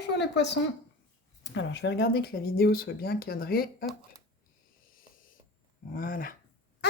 Bonjour les poissons. Alors, je vais regarder que la vidéo soit bien cadrée. Hop, voilà.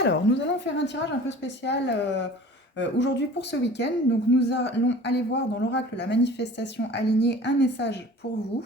Alors, nous allons faire un tirage un peu spécial aujourd'hui pour ce week-end. Donc, nous allons aller voir dans l'oracle la manifestation alignée un message pour vous.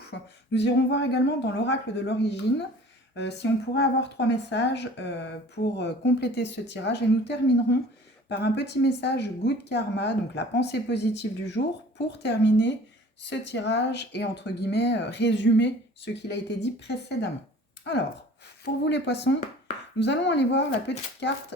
Nous irons voir également dans l'oracle de l'origine si on pourrait avoir 3 messages pour compléter ce tirage. Et nous terminerons par un petit message Good Karma, donc la pensée positive du jour, pour terminer ce tirage et entre guillemets résumer ce qu'il a été dit précédemment. Alors, pour vous les poissons, nous allons aller voir la petite carte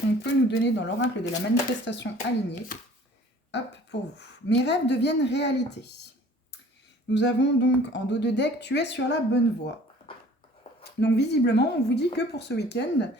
qu'on peut nous donner dans l'oracle de la manifestation alignée. Hop, pour vous. Mes rêves deviennent réalité. Nous avons donc en dos de deck, tu es sur la bonne voie. Donc visiblement, on vous dit que pour ce week-end,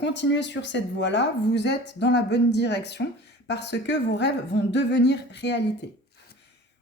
continuez sur cette voie-là, vous êtes dans la bonne direction parce que vos rêves vont devenir réalité.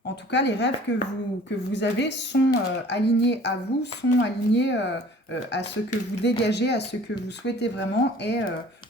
En tout cas, les rêves que vous avez sont alignés à vous, sont alignés à ce que vous dégagez, à ce que vous souhaitez vraiment. Et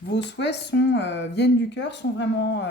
vos souhaits viennent du cœur, sont vraiment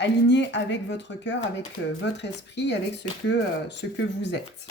alignés avec votre cœur, avec votre esprit, avec ce que vous êtes.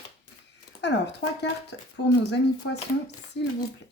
Alors, 3 cartes pour nos amis poissons, s'il vous plaît,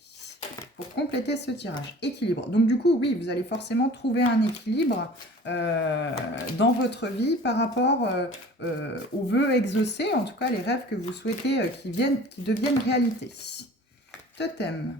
pour compléter ce tirage. Équilibre. Donc du coup, oui, vous allez forcément trouver un équilibre dans votre vie par rapport aux vœux exaucés, en tout cas les rêves que vous souhaitez qui deviennent réalité. Totem.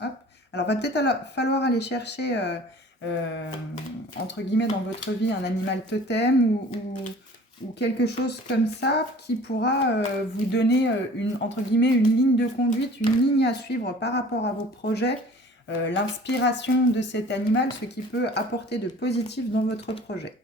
Hop. Alors, va peut-être falloir aller chercher, entre guillemets, dans votre vie, un animal totem ou quelque chose comme ça qui pourra vous donner entre guillemets une ligne de conduite, une ligne à suivre par rapport à vos projets, l'inspiration de cet animal, ce qui peut apporter de positif dans votre projet.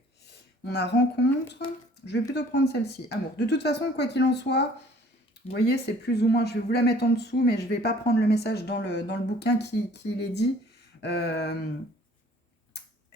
On a rencontre, je vais plutôt prendre celle-ci, amour. De toute façon, quoi qu'il en soit, vous voyez, c'est plus ou moins, je vais vous la mettre en dessous, mais je ne vais pas prendre le message dans le bouquin qui est dit.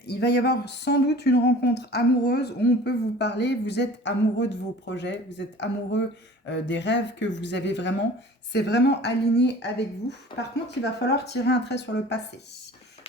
Il va y avoir sans doute une rencontre amoureuse où on peut vous parler, vous êtes amoureux de vos projets, vous êtes amoureux des rêves que vous avez vraiment. C'est vraiment aligné avec vous. Par contre, il va falloir tirer un trait sur le passé.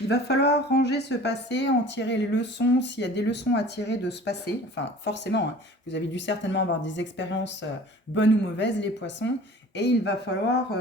Il va falloir ranger ce passé, en tirer les leçons, s'il y a des leçons à tirer de ce passé. Enfin, forcément, hein, vous avez dû certainement avoir des expériences bonnes ou mauvaises, les poissons. Et il va falloir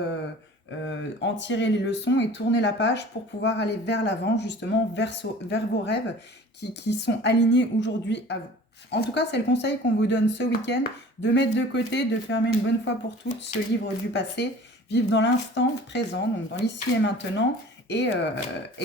en tirer les leçons et tourner la page pour pouvoir aller vers l'avant, justement, vers vos rêves qui sont alignés aujourd'hui à vous. En tout cas, c'est le conseil qu'on vous donne ce week-end, de mettre de côté, de fermer une bonne fois pour toutes ce livre du passé, vivre dans l'instant présent, donc dans l'ici et maintenant, et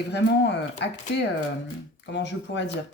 vraiment acter, comment je pourrais dire,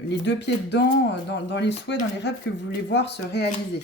les 2 pieds dedans, dans les souhaits, dans les rêves que vous voulez voir se réaliser.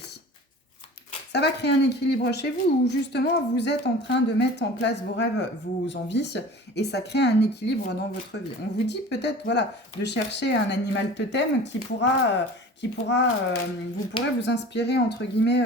Ça va créer un équilibre chez vous où justement vous êtes en train de mettre en place vos rêves, vos envies et ça crée un équilibre dans votre vie. On vous dit peut-être voilà, de chercher un animal totem qui pourra vous pourrez vous inspirer entre guillemets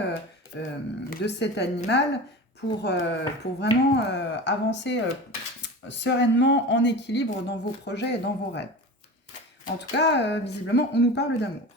de cet animal pour vraiment avancer sereinement en équilibre dans vos projets et dans vos rêves. En tout cas, visiblement, on nous parle d'amour.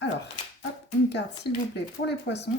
Alors, hop, une carte s'il vous plaît pour les poissons.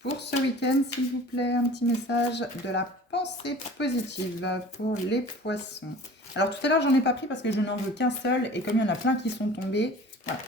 Pour ce week-end, s'il vous plaît, un petit message de la pensée positive pour les poissons. Alors, tout à l'heure, j'en ai pas pris parce que je n'en veux qu'un seul. Et comme il y en a plein qui sont tombés, voilà.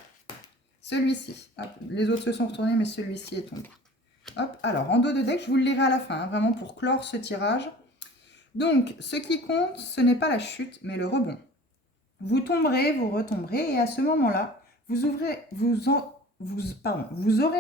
Celui-ci. Les autres se sont retournés, mais celui-ci est tombé. Hop, alors, en dos de deck, je vous le lirai à la fin, hein, vraiment pour clore ce tirage. Donc, ce qui compte, ce n'est pas la chute, mais le rebond. Vous tomberez, vous retomberez, et à ce moment-là, vous aurez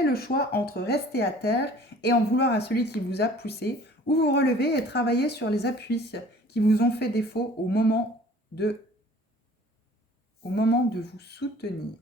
le choix entre rester à terre et en vouloir à celui qui vous a poussé, ou vous relever et travailler sur les appuis qui vous ont fait défaut au moment de vous soutenir.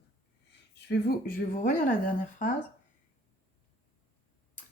Je vais vous relire la dernière phrase.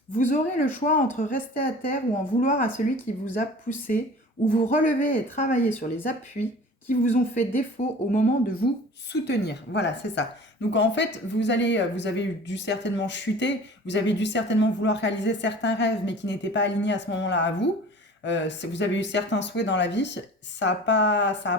Vous aurez le choix entre rester à terre ou en vouloir à celui qui vous a poussé, ou vous relever et travailler sur les appuis qui vous ont fait défaut au moment de vous soutenir. Voilà, c'est ça. Donc en fait, vous avez dû certainement chuter, vous avez dû certainement vouloir réaliser certains rêves, mais qui n'étaient pas alignés à ce moment-là à vous. Vous avez eu certains souhaits dans la vie, ça a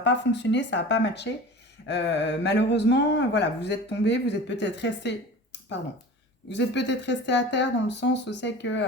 pas fonctionné, ça n'a pas matché. Malheureusement, voilà, vous êtes tombé, vous êtes peut-être resté, vous êtes peut-être resté à terre dans le sens où c'est que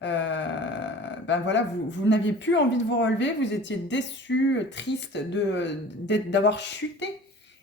ben voilà, vous n'aviez plus envie de vous relever, vous étiez déçu, triste d'avoir chuté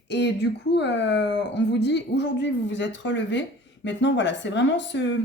Et du coup, on vous dit, aujourd'hui, vous vous êtes relevé. Maintenant, voilà, c'est vraiment ce...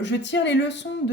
Je tire les leçons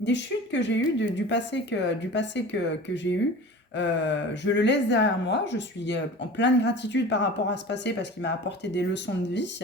des chutes que j'ai eues, du passé que j'ai eu. Je le laisse derrière moi. Je suis en pleine gratitude par rapport à ce passé parce qu'il m'a apporté des leçons de vie.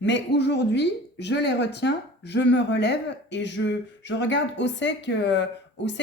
Mais aujourd'hui, je les retiens, je me relève et je regarde où c'est que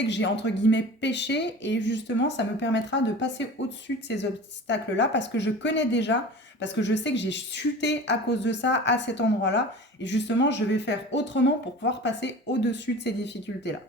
j'ai entre guillemets péché et justement, ça me permettra de passer au-dessus de ces obstacles-là parce que je connais déjà, parce que je sais que j'ai chuté à cause de ça à cet endroit-là et justement, je vais faire autrement pour pouvoir passer au-dessus de ces difficultés-là,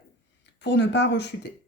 pour ne pas rechuter.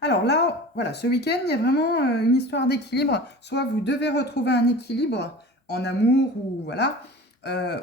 Alors là, voilà, ce week-end, il y a vraiment une histoire d'équilibre. Soit vous devez retrouver un équilibre en amour ou voilà,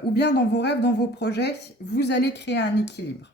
ou bien dans vos rêves, dans vos projets, vous allez créer un équilibre.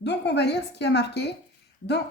Donc on va lire ce qui a marqué dans,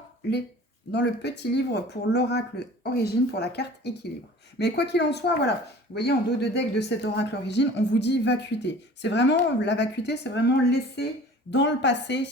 dans le petit livre pour l'oracle origine, pour la carte équilibre. Mais quoi qu'il en soit, voilà, vous voyez en dos de deck de cet oracle origine, on vous dit vacuité. C'est vraiment, la vacuité, c'est vraiment laisser dans le passé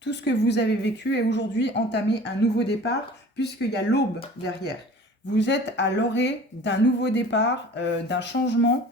tout ce que vous avez vécu et aujourd'hui entamer un nouveau départ puisqu'il y a l'aube derrière. Vous êtes à l'orée d'un nouveau départ, d'un changement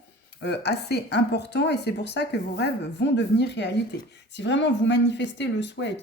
assez important et c'est pour ça que vos rêves vont devenir réalité. Si vraiment vous manifestez le souhait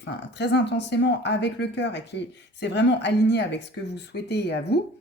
enfin, très intensément avec le cœur et que c'est vraiment aligné avec ce que vous souhaitez et à vous,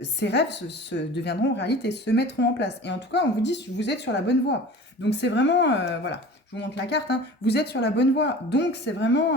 ces rêves deviendront réalité, se mettront en place. Et en tout cas, on vous dit que vous êtes sur la bonne voie. Donc c'est vraiment, voilà, je vous montre la carte, hein, vous êtes sur la bonne voie. Donc c'est vraiment,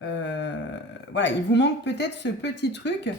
voilà, il vous manque peut-être ce petit truc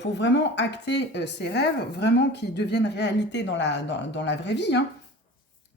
pour vraiment acter ces rêves, vraiment qui deviennent réalité dans la vraie vie, hein,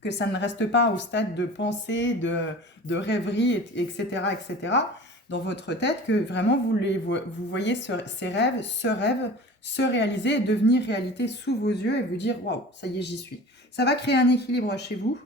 que ça ne reste pas au stade de pensée, de rêverie, etc., etc., dans votre tête, que vraiment vous voyez ces rêves, ce rêve se réaliser et devenir réalité sous vos yeux et vous dire « Waouh, ça y est, j'y suis ». Ça va créer un équilibre chez vous.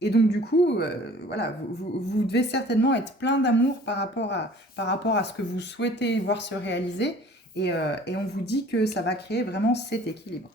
Et donc, du coup, voilà, vous devez certainement être plein d'amour par rapport à ce que vous souhaitez voir se réaliser. Et on vous dit que ça va créer vraiment cet équilibre.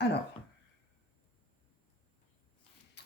Alors,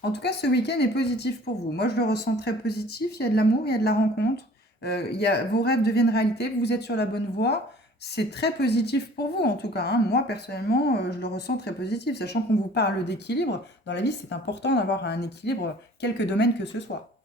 en tout cas, ce week-end est positif pour vous. Moi, je le ressens très positif. Il y a de l'amour, il y a de la rencontre. Vos rêves deviennent réalité. Vous êtes sur la bonne voie. C'est très positif pour vous, en tout cas, hein. Moi, personnellement, je le ressens très positif. Sachant qu'on vous parle d'équilibre. Dans la vie, c'est important d'avoir un équilibre, quelque domaine que ce soit.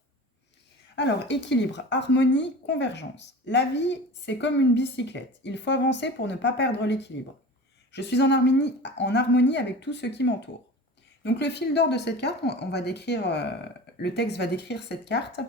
Alors, équilibre, harmonie, convergence. La vie, c'est comme une bicyclette. Il faut avancer pour ne pas perdre l'équilibre. Je suis en harmonie avec tout ce qui m'entoure. Donc le fil d'or de cette carte, on va décrire, le texte va décrire cette carte.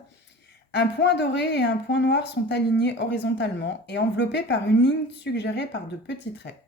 Un point doré et un point noir sont alignés horizontalement et enveloppés par une ligne suggérée par de petits traits.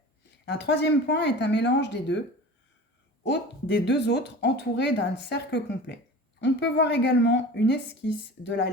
Un troisième point est un mélange des deux autres entourés d'un cercle complet. On peut voir également une esquisse de la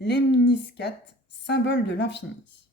lemniscate, symbole de l'infini.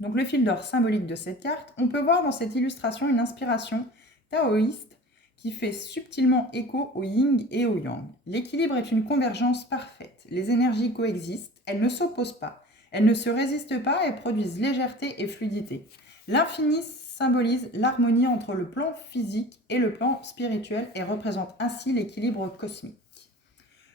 Donc le fil d'or symbolique de cette carte, on peut voir dans cette illustration une inspiration taoïste qui fait subtilement écho au yin et au yang. L'équilibre est une convergence parfaite. Les énergies coexistent, elles ne s'opposent pas, elles ne se résistent pas et produisent légèreté et fluidité. L'infini symbolise l'harmonie entre le plan physique et le plan spirituel et représente ainsi l'équilibre cosmique.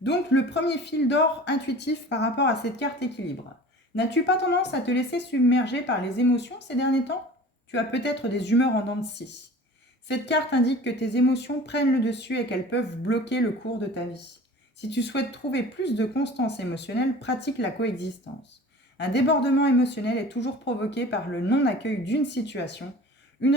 Donc le premier fil d'or intuitif par rapport à cette carte équilibre. N'as-tu pas tendance à te laisser submerger par les émotions ces derniers temps? Tu as peut-être des humeurs en dents de scie. Cette carte indique que tes émotions prennent le dessus et qu'elles peuvent bloquer le cours de ta vie. Si tu souhaites trouver plus de constance émotionnelle, pratique la coexistence. Un débordement émotionnel est toujours provoqué par le non-accueil d'une situation, une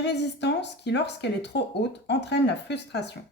résistance qui, lorsqu'elle est trop haute, entraîne la frustration.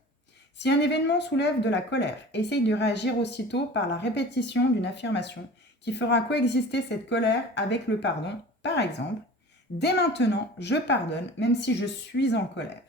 Si un événement soulève de la colère, essaye de réagir aussitôt par la répétition d'une affirmation qui fera coexister cette colère avec le pardon. Par exemple, dès maintenant, je pardonne même si je suis en colère.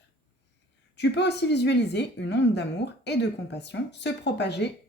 Tu peux aussi visualiser une onde d'amour et de compassion se propager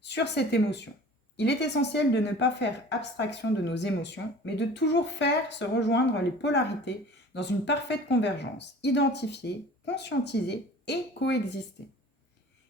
sur cette émotion. Il est essentiel de ne pas faire abstraction de nos émotions, mais de toujours faire se rejoindre les polarités dans une parfaite convergence, identifier, conscientiser et coexister.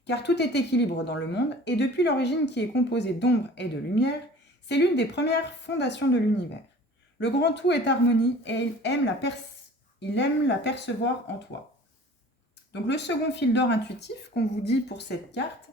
Car tout est équilibre dans le monde, et depuis l'origine qui est composée d'ombre et de lumière, c'est l'une des premières fondations de l'univers. Le grand tout est harmonie et il aime la percevoir en toi. Donc le second fil d'or intuitif qu'on vous dit pour cette carte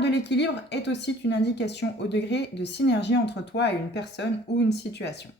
de l'équilibre est aussi une indication au degré de synergie entre toi et une personne ou une situation.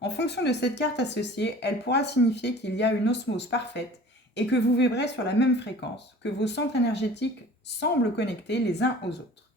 En fonction de cette carte associée, elle pourra signifier qu'il y a une osmose parfaite et que vous vibrez sur la même fréquence, que vos centres énergétiques semblent connectés les uns aux autres.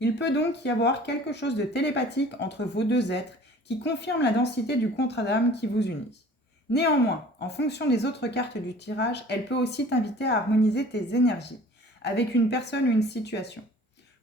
Il peut donc y avoir quelque chose de télépathique entre vos deux êtres qui confirme la densité du contrat d'âme qui vous unit. Néanmoins, en fonction des autres cartes du tirage, elle peut aussi t'inviter à harmoniser tes énergies avec une personne ou une situation.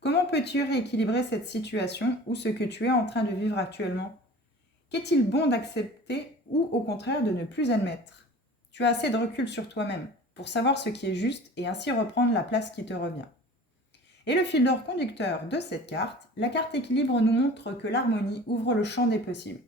Comment peux-tu rééquilibrer cette situation ou ce que tu es en train de vivre actuellement? Qu'est-il bon d'accepter ou au contraire de ne plus admettre? Tu as assez de recul sur toi-même pour savoir ce qui est juste et ainsi reprendre la place qui te revient. Et le fil d'or conducteur de cette carte, la carte équilibre nous montre que l'harmonie ouvre le champ des possibles.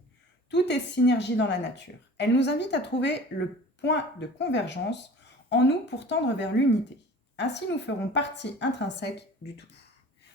Tout est synergie dans la nature. Elle nous invite à trouver le point de convergence en nous pour tendre vers l'unité. Ainsi, nous ferons partie intrinsèque du tout.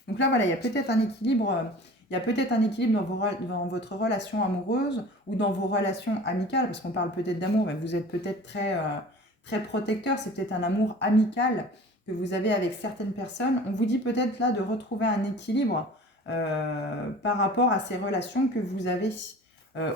Donc là, voilà, il y a peut-être un équilibre, dans votre relation amoureuse ou dans vos relations amicales, parce qu'on parle peut-être d'amour, mais vous êtes peut-être très protecteur, c'est peut-être un amour amical que vous avez avec certaines personnes. On vous dit peut-être là de retrouver un équilibre par rapport à ces relations que vous avez,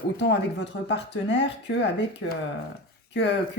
autant avec votre partenaire que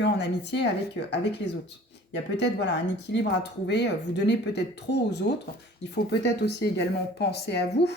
en amitié avec les autres. Il y a peut-être un équilibre à trouver, vous donnez peut-être trop aux autres. Il faut peut-être aussi également penser à vous,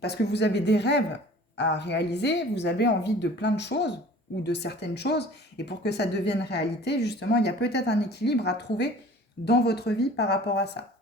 parce que vous avez des rêves à réaliser, vous avez envie de plein de choses ou de certaines choses, et pour que ça devienne réalité, justement, il y a peut-être un équilibre à trouver dans votre vie par rapport à ça.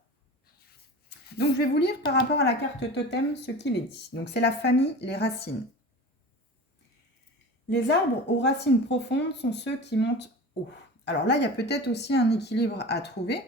Donc, je vais vous lire par rapport à la carte totem ce qu'il est dit. Donc, c'est la famille, les racines. Les arbres aux racines profondes sont ceux qui montent haut. Alors là, il y a peut-être aussi un équilibre à trouver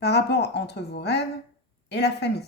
par rapport entre vos rêves et la famille.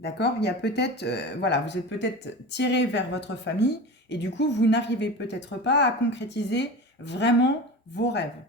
D'accord? Il y a peut-être, vous êtes peut-être tiré vers votre famille et du coup, vous n'arrivez peut-être pas à concrétiser vraiment vos rêves.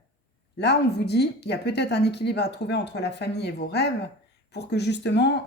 Là, on vous dit, il y a peut-être un équilibre à trouver entre la famille et vos rêves pour que justement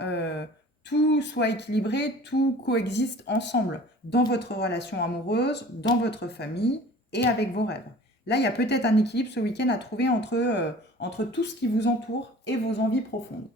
tout soit équilibré, tout coexiste ensemble dans votre relation amoureuse, dans votre famille et avec vos rêves. Là, il y a peut-être un équilibre ce week-end à trouver entre tout ce qui vous entoure et vos envies profondes.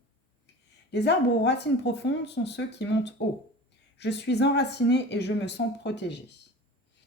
Les arbres aux racines profondes sont ceux qui montent haut. Je suis enraciné et je me sens protégé.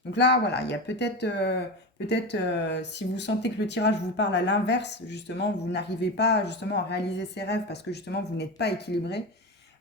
Donc là, voilà, il y a peut-être, si vous sentez que le tirage vous parle à l'inverse, justement, vous n'arrivez pas justement à réaliser ces rêves parce que justement, vous n'êtes pas équilibré.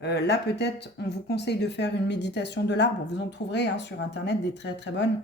Là, peut-être, on vous conseille de faire une méditation de l'arbre. Vous en trouverez sur Internet des très très bonnes,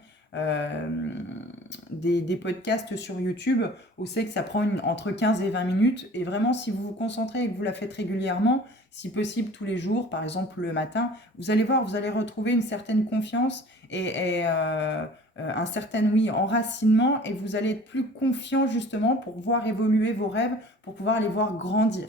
des podcasts sur YouTube où c'est que ça prend entre 15 et 20 minutes. Et vraiment, si vous vous concentrez et que vous la faites régulièrement, si possible tous les jours, par exemple le matin, vous allez voir, vous allez retrouver une certaine confiance et un certain enracinement et vous allez être plus confiant justement pour voir évoluer vos rêves, pour pouvoir les voir grandir.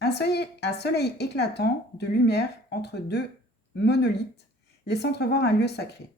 Un soleil éclatant de lumière entre deux monolithes laisse entrevoir un lieu sacré.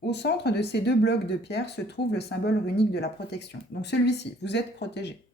Au centre de ces deux blocs de pierre se trouve le symbole runique de la protection. Donc celui-ci, vous êtes protégé.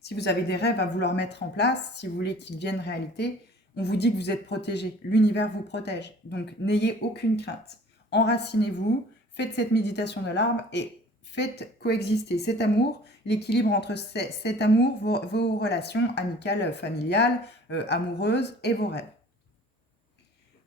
Si vous avez des rêves à vouloir mettre en place, si vous voulez qu'ils deviennent réalité, on vous dit que vous êtes protégé. L'univers vous protège. Donc n'ayez aucune crainte. Enracinez-vous, faites cette méditation de l'arbre et faites coexister cet amour, l'équilibre entre cet amour, vos relations amicales, familiales, amoureuses et vos rêves.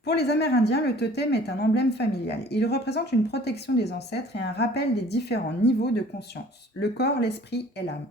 Pour les Amérindiens, le totem est un emblème familial. Il représente une protection des ancêtres et un rappel des différents niveaux de conscience, le corps, l'esprit et l'âme.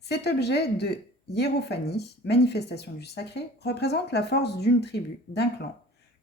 Cet objet de hiérophanie, manifestation du sacré, représente la force d'une tribu, d'un clan,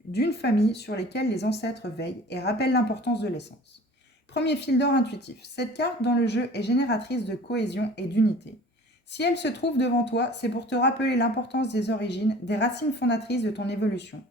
d'une famille sur lesquelles les ancêtres veillent et rappelle l'importance de l'essence. Premier fil d'or intuitif. Cette carte dans le jeu est génératrice de cohésion et d'unité. Si elle se trouve devant toi, c'est pour te rappeler l'importance des origines, des racines fondatrices de ton évolution.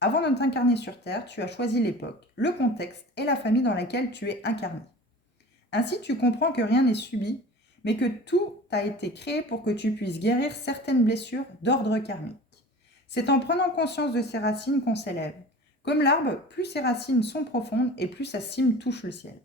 Avant de t'incarner sur Terre, tu as choisi l'époque, le contexte et la famille dans laquelle tu es incarné. Ainsi, tu comprends que rien n'est subi, mais que tout a été créé pour que tu puisses guérir certaines blessures d'ordre karmique. C'est en prenant conscience de ces racines qu'on s'élève. Comme l'arbre, plus ses racines sont profondes et plus sa cime touche le ciel.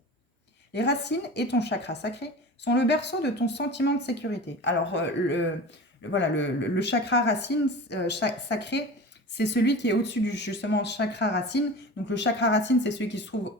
Les racines et ton chakra sacré sont le berceau de ton sentiment de sécurité. Alors, le chakra racine sacré, c'est celui qui est au-dessus du justement chakra racine. Donc le chakra racine, c'est celui qui se trouve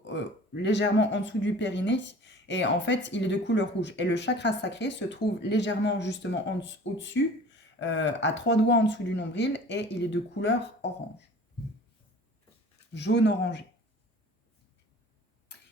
légèrement en dessous du périnée. Et en fait, il est de couleur rouge. Et le chakra sacré se trouve légèrement justement au-dessus, à 3 doigts en dessous du nombril. Et il est de couleur orange. Jaune orangé.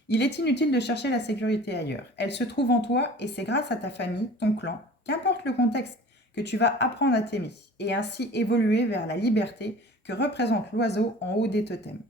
Il est inutile de chercher la sécurité ailleurs. Elle se trouve en toi et c'est grâce à ta famille, ton clan, qu'importe le contexte, que tu vas apprendre à t'aimer et ainsi évoluer vers la liberté que représente l'oiseau en haut des totems.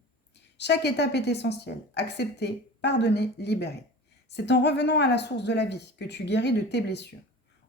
Chaque étape est essentielle. Accepter, pardonner, libérer. C'est en revenant à la source de la vie que tu guéris de tes blessures.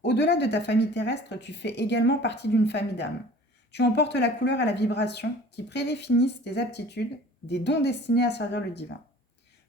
Au-delà de ta famille terrestre, tu fais également partie d'une famille d'âmes. Tu emportes la couleur et la vibration qui prédéfinissent tes aptitudes, des dons destinés à servir le divin.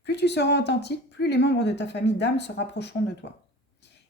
Plus tu seras authentique, plus les membres de ta famille d'âme se rapprocheront de toi.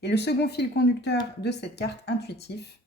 Et le second fil conducteur de cette carte intuitif,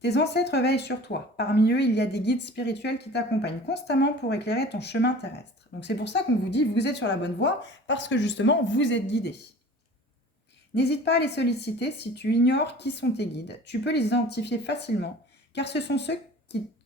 tes ancêtres veillent sur toi. Parmi eux, il y a des guides spirituels qui t'accompagnent constamment pour éclairer ton chemin terrestre. Donc c'est pour ça qu'on vous dit vous êtes sur la bonne voie, parce que justement, vous êtes guidés. N'hésite pas à les solliciter si tu ignores qui sont tes guides. Tu peux les identifier facilement, car ce sont ceux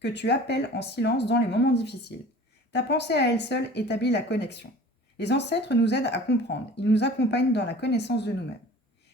que tu appelles en silence dans les moments difficiles. Ta pensée à elle seule établit la connexion. Les ancêtres nous aident à comprendre, ils nous accompagnent dans la connaissance de nous-mêmes.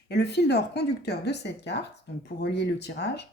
Et le fil d'or conducteur de cette carte, donc pour relier le tirage,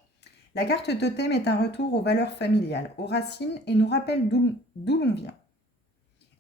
la carte totem est un retour aux valeurs familiales, aux racines et nous rappelle d'où l'on vient.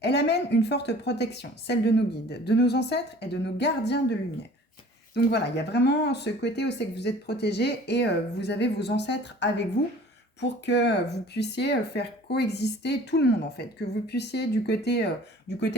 Elle amène une forte protection, celle de nos guides, de nos ancêtres et de nos gardiens de lumière. Donc voilà, il y a vraiment ce côté où c'est que vous êtes protégés et vous avez vos ancêtres avec vous pour que vous puissiez faire coexister tout le monde en fait, que vous puissiez du côté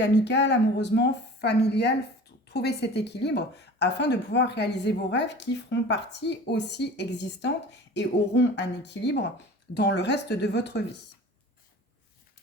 amical, amoureusement, familial, trouver cet équilibre afin de pouvoir réaliser vos rêves qui feront partie aussi existantes et auront un équilibre dans le reste de votre vie.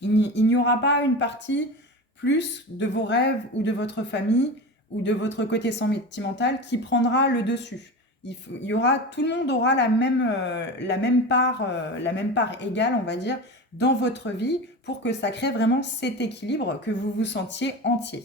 Il n'y aura pas une partie plus de vos rêves ou de votre famille ou de votre côté sentimental qui prendra le dessus. Tout le monde aura la même part égale, on va dire, dans votre vie pour que ça crée vraiment cet équilibre, que vous vous sentiez entier.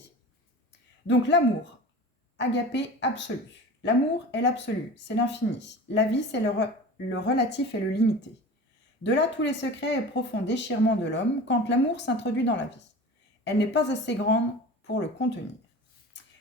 Donc l'amour, agapé absolu. L'amour est l'absolu, c'est l'infini. La vie, c'est le relatif et le limité. De là tous les secrets et profonds déchirements de l'homme quand l'amour s'introduit dans la vie. Elle n'est pas assez grande pour le contenir.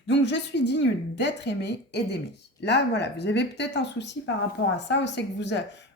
Donc je suis digne d'être aimé et d'aimer. Là, voilà, vous avez peut-être un souci par rapport à ça, c'est que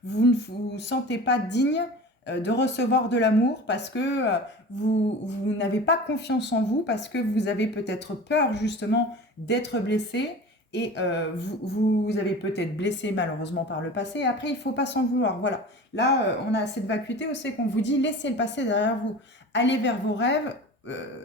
vous ne vous sentez pas digne de recevoir de l'amour parce que vous n'avez pas confiance en vous, parce que vous avez peut-être peur justement d'être blessé et vous avez peut-être blessé malheureusement par le passé. Et après, il ne faut pas s'en vouloir. Voilà, là, on a cette vacuité où c'est qu'on vous dit laissez le passé derrière vous, allez vers vos rêves.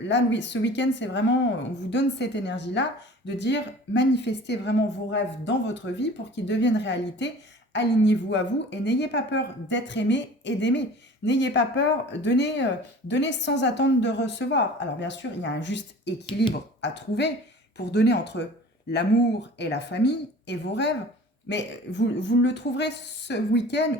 Là, oui, ce week-end, c'est vraiment, on vous donne cette énergie-là de dire manifestez vraiment vos rêves dans votre vie pour qu'ils deviennent réalité. Alignez-vous à vous et n'ayez pas peur d'être aimé et d'aimer. N'ayez pas peur, donnez sans attendre de recevoir. Alors bien sûr, il y a un juste équilibre à trouver pour donner entre l'amour et la famille et vos rêves. Mais vous le trouverez ce week-end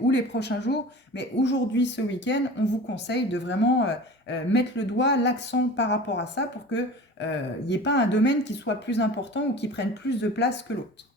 ou les prochains jours. Mais aujourd'hui, ce week-end, on vous conseille de vraiment mettre le doigt, l'accent par rapport à ça pour qu'il n'y ait pas un domaine qui soit plus important ou qui prenne plus de place que l'autre.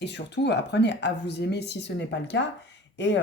Et surtout, apprenez à vous aimer si ce n'est pas le cas et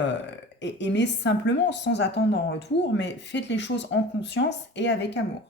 aimez simplement sans attendre en retour, mais faites les choses en conscience et avec amour.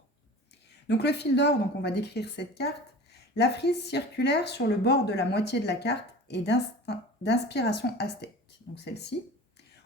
Donc le fil d'or, donc on va décrire cette carte. La frise circulaire sur le bord de la moitié de la carte est d'inspiration aztèque, donc celle-ci.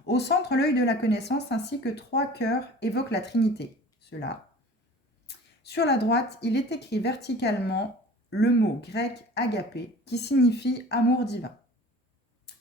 Au centre, l'œil de la connaissance ainsi que 3 cœurs évoquent la Trinité, ceux-là. Sur la droite, il est écrit verticalement le mot grec agapé qui signifie amour divin.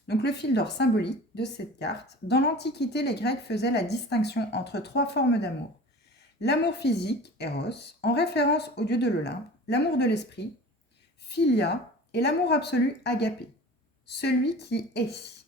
Donc le fil d'or symbolique de cette carte. Dans l'Antiquité, les Grecs faisaient la distinction entre 3 formes d'amour. L'amour physique, Eros, en référence au dieu de l'Olympe, l'amour de l'esprit, Philia, et l'amour absolu, agapé, celui qui est.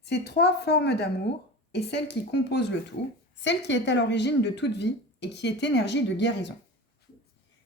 Ces 3 formes d'amour est celle qui compose le tout, celle qui est à l'origine de toute vie et qui est énergie de guérison.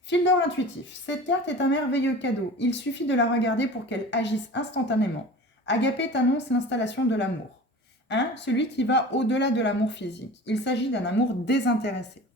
Fil d'or intuitif. Cette carte est un merveilleux cadeau. Il suffit de la regarder pour qu'elle agisse instantanément. Agapé t'annonce l'installation de l'amour. Celui qui va au-delà de l'amour physique. Il s'agit d'un amour désintéressé.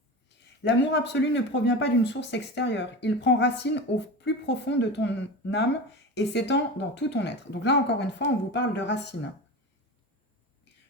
L'amour absolu ne provient pas d'une source extérieure. Il prend racine au plus profond de ton âme et s'étend dans tout ton être. Donc là, encore une fois, on vous parle de racines.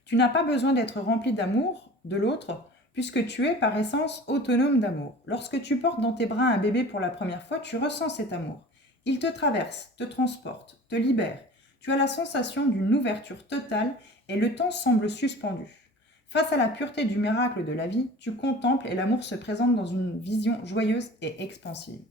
Tu n'as pas besoin d'être rempli d'amour de l'autre, puisque tu es par essence autonome d'amour. Lorsque tu portes dans tes bras un bébé pour la première fois, tu ressens cet amour. Il te traverse, te transporte, te libère. Tu as la sensation d'une ouverture totale et le temps semble suspendu. Face à la pureté du miracle de la vie, tu contemples et l'amour se présente dans une vision joyeuse et expansive.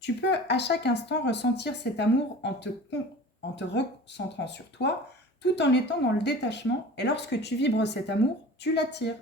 Tu peux à chaque instant ressentir cet amour en te recentrant sur toi, tout en étant dans le détachement, et lorsque tu vibres cet amour, tu l'attires.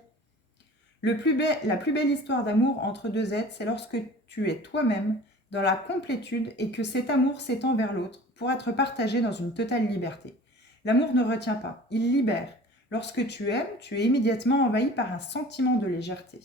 La plus belle histoire d'amour entre deux êtres, c'est lorsque tu es toi-même dans la complétude et que cet amour s'étend vers l'autre pour être partagé dans une totale liberté. L'amour ne retient pas, il libère. Lorsque tu aimes, tu es immédiatement envahi par un sentiment de légèreté.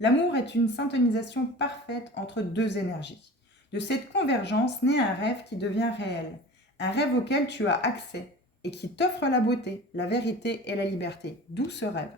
L'amour est une syntonisation parfaite entre deux énergies. De cette convergence naît un rêve qui devient réel, un rêve auquel tu as accès et qui t'offre la beauté, la vérité et la liberté. D'où ce rêve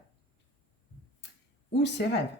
ou ces rêves.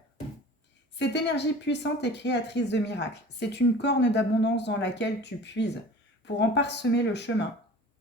Cette énergie puissante et créatrice de miracles, c'est une corne d'abondance dans laquelle tu puises pour en parsemer le chemin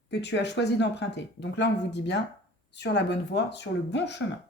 que tu as choisi d'emprunter. Donc là, on vous dit bien sur la bonne voie, sur le bon chemin.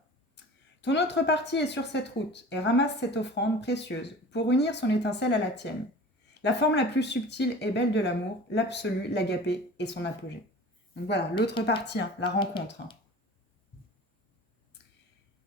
Ton autre partie est sur cette route et ramasse cette offrande précieuse pour unir son étincelle à la tienne. La forme la plus subtile et belle de l'amour, l'absolu, l'agapé et son apogée. Donc voilà, l'autre partie, la rencontre.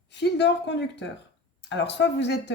Fil d'or conducteur. Alors, soit vous êtes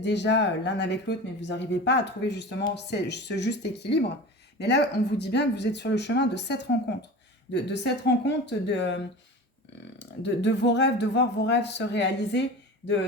déjà l'un avec l'autre, mais vous n'arrivez pas à trouver justement ce juste équilibre. Mais là, on vous dit bien que vous êtes sur le chemin de cette rencontre. De cette rencontre, de vos rêves, de voir vos rêves se réaliser,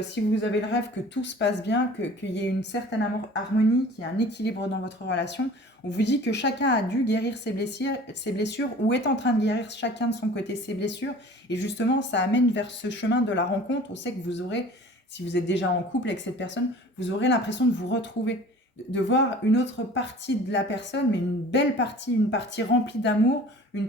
si vous avez le rêve que tout se passe bien, qu'il y ait une certaine harmonie, qu'il y ait un équilibre dans votre relation. On vous dit que chacun a dû guérir ses blessures ou est en train de guérir chacun de son côté ses blessures. Et justement, ça amène vers ce chemin de la rencontre. On sait que vous aurez, si vous êtes déjà en couple avec cette personne, vous aurez l'impression de vous retrouver, de voir une autre partie de la personne, mais une belle partie, une partie remplie d'amour, une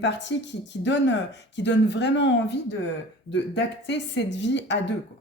partie qui donne vraiment envie d'acter cette vie à deux, quoi.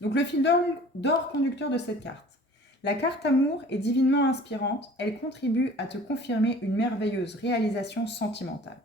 Donc le fil d'or conducteur de cette carte. La carte amour est divinement inspirante, elle contribue à te confirmer une merveilleuse réalisation sentimentale.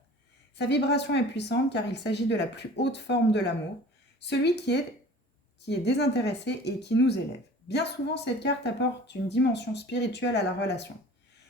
Sa vibration est puissante car il s'agit de la plus haute forme de l'amour, celui qui est désintéressé et qui nous élève. Bien souvent, cette carte apporte une dimension spirituelle à la relation.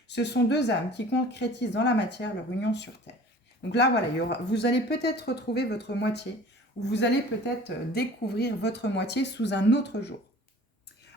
Ce sont deux âmes qui concrétisent dans la matière leur union sur Terre. Donc là, voilà, vous allez peut-être retrouver votre moitié, ou vous allez peut-être découvrir votre moitié sous un autre jour.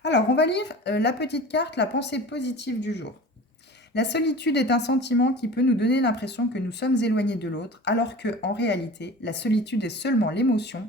Alors, on va lire la petite carte, la pensée positive du jour. La solitude est un sentiment qui peut nous donner l'impression que nous sommes éloignés de l'autre, alors que, en réalité, la solitude est seulement l'émotion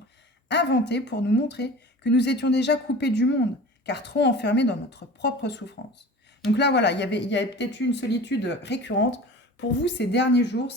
inventée pour nous montrer que nous étions déjà coupés du monde, car trop enfermés dans notre propre souffrance. Donc là, voilà, il y avait peut-être eu une solitude récurrente. Pour vous, ces derniers jours,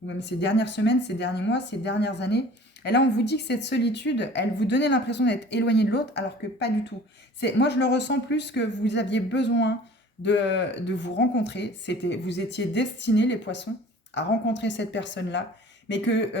ou même ces dernières semaines, ces derniers mois, ces dernières années, et là, on vous dit que cette solitude, elle vous donnait l'impression d'être éloigné de l'autre, alors que pas du tout. Moi, je le ressens plus que vous aviez besoin de vous rencontrer. Vous étiez destinés, les poissons, à rencontrer cette personne-là, mais que,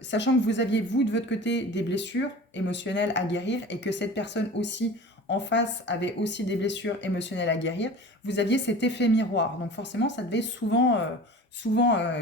sachant que vous aviez, vous, de votre côté, des blessures émotionnelles à guérir, et que cette personne aussi, en face, avait aussi des blessures émotionnelles à guérir, vous aviez cet effet miroir. Donc forcément, ça devait souvent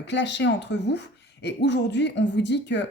clasher entre vous. Et aujourd'hui, on vous dit que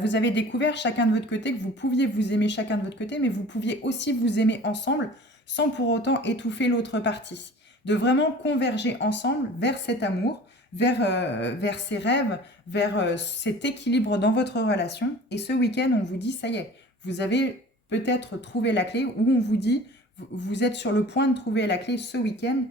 vous avez découvert chacun de votre côté, que vous pouviez vous aimer chacun de votre côté, mais vous pouviez aussi vous aimer ensemble sans pour autant étouffer l'autre partie. De vraiment converger ensemble vers cet amour, vers ces rêves, vers cet équilibre dans votre relation. Et ce week-end, on vous dit, ça y est, vous avez peut-être trouvé la clé, ou on vous dit, vous êtes sur le point de trouver la clé ce week-end,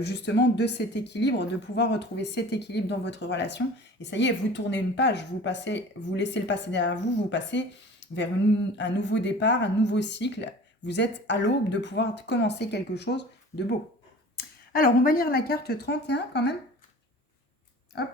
justement de cet équilibre, de pouvoir retrouver cet équilibre dans votre relation. Et ça y est, vous tournez une page, vous laissez le passé derrière vous, vous passez vers un nouveau départ, un nouveau cycle. Vous êtes à l'aube de pouvoir commencer quelque chose de beau. Alors, on va lire la carte 31 quand même. Hop.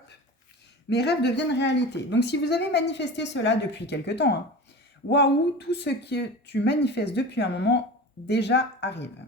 Mes rêves deviennent réalité. Donc, si vous avez manifesté cela depuis quelque temps, waouh, tout ce que tu manifestes depuis un moment déjà arrive.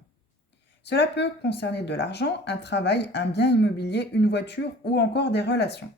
Cela peut concerner de l'argent, un travail, un bien immobilier, une voiture ou encore des relations.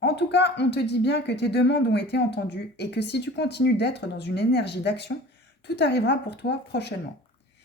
En tout cas, on te dit bien que tes demandes ont été entendues et que si tu continues d'être dans une énergie d'action, tout arrivera pour toi prochainement.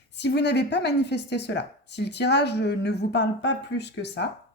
Si vous n'avez pas manifesté cela, si le tirage ne vous parle pas plus que ça,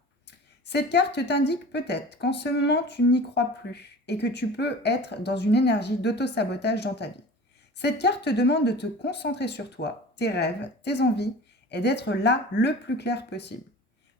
cette carte t'indique peut-être qu'en ce moment tu n'y crois plus et que tu peux être dans une énergie d'auto-sabotage dans ta vie. Cette carte te demande de te concentrer sur toi, tes rêves, tes envies et d'être là le plus clair possible.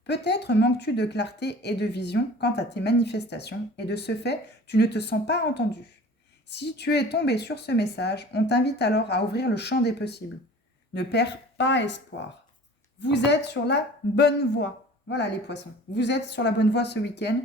Peut-être manques-tu de clarté et de vision quant à tes manifestations et de ce fait, tu ne te sens pas entendu. Si tu es tombé sur ce message, on t'invite alors à ouvrir le champ des possibles. Ne perds pas espoir. Vous êtes sur la bonne voie. Voilà les poissons. Vous êtes sur la bonne voie ce week-end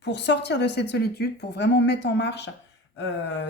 pour sortir de cette solitude, pour vraiment mettre en marche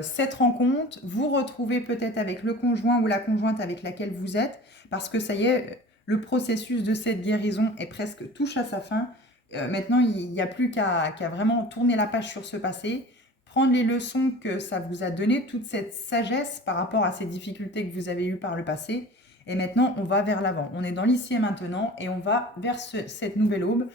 cette rencontre, vous retrouver peut-être avec le conjoint ou la conjointe avec laquelle vous êtes, parce que ça y est, le processus de cette guérison est presque touche à sa fin. Maintenant, il n'y a plus qu'à vraiment tourner la page sur ce passé, prendre les leçons que ça vous a donné, toute cette sagesse par rapport à ces difficultés que vous avez eues par le passé. Et maintenant, on va vers l'avant. On est dans l'ici et maintenant et on va vers cette nouvelle aube,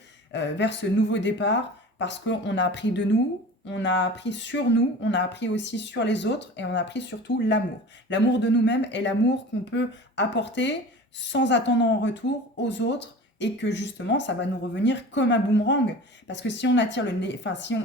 vers ce nouveau départ, parce qu'on a appris de nous, on a appris sur nous, on a appris aussi sur les autres et on a appris surtout l'amour. L'amour de nous-mêmes et l'amour qu'on peut apporter sans attendre en retour aux autres et que justement ça va nous revenir comme un boomerang. Parce que si on attire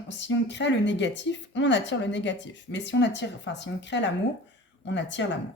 si on crée le négatif, on attire le négatif. Mais si on crée l'amour, on attire l'amour.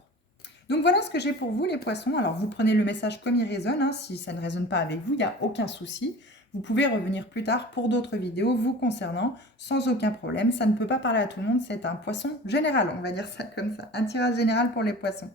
Donc voilà ce que j'ai pour vous les poissons. Alors vous prenez le message comme il résonne, hein. Si ça ne résonne pas avec vous, il n'y a aucun souci. Vous pouvez revenir plus tard pour d'autres vidéos vous concernant sans aucun problème. Ça ne peut pas parler à tout le monde, c'est un poisson général, on va dire ça comme ça. Un tirage général pour les poissons.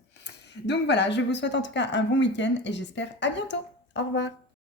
Donc voilà, je vous souhaite en tout cas un bon week-end et j'espère à bientôt. Au revoir.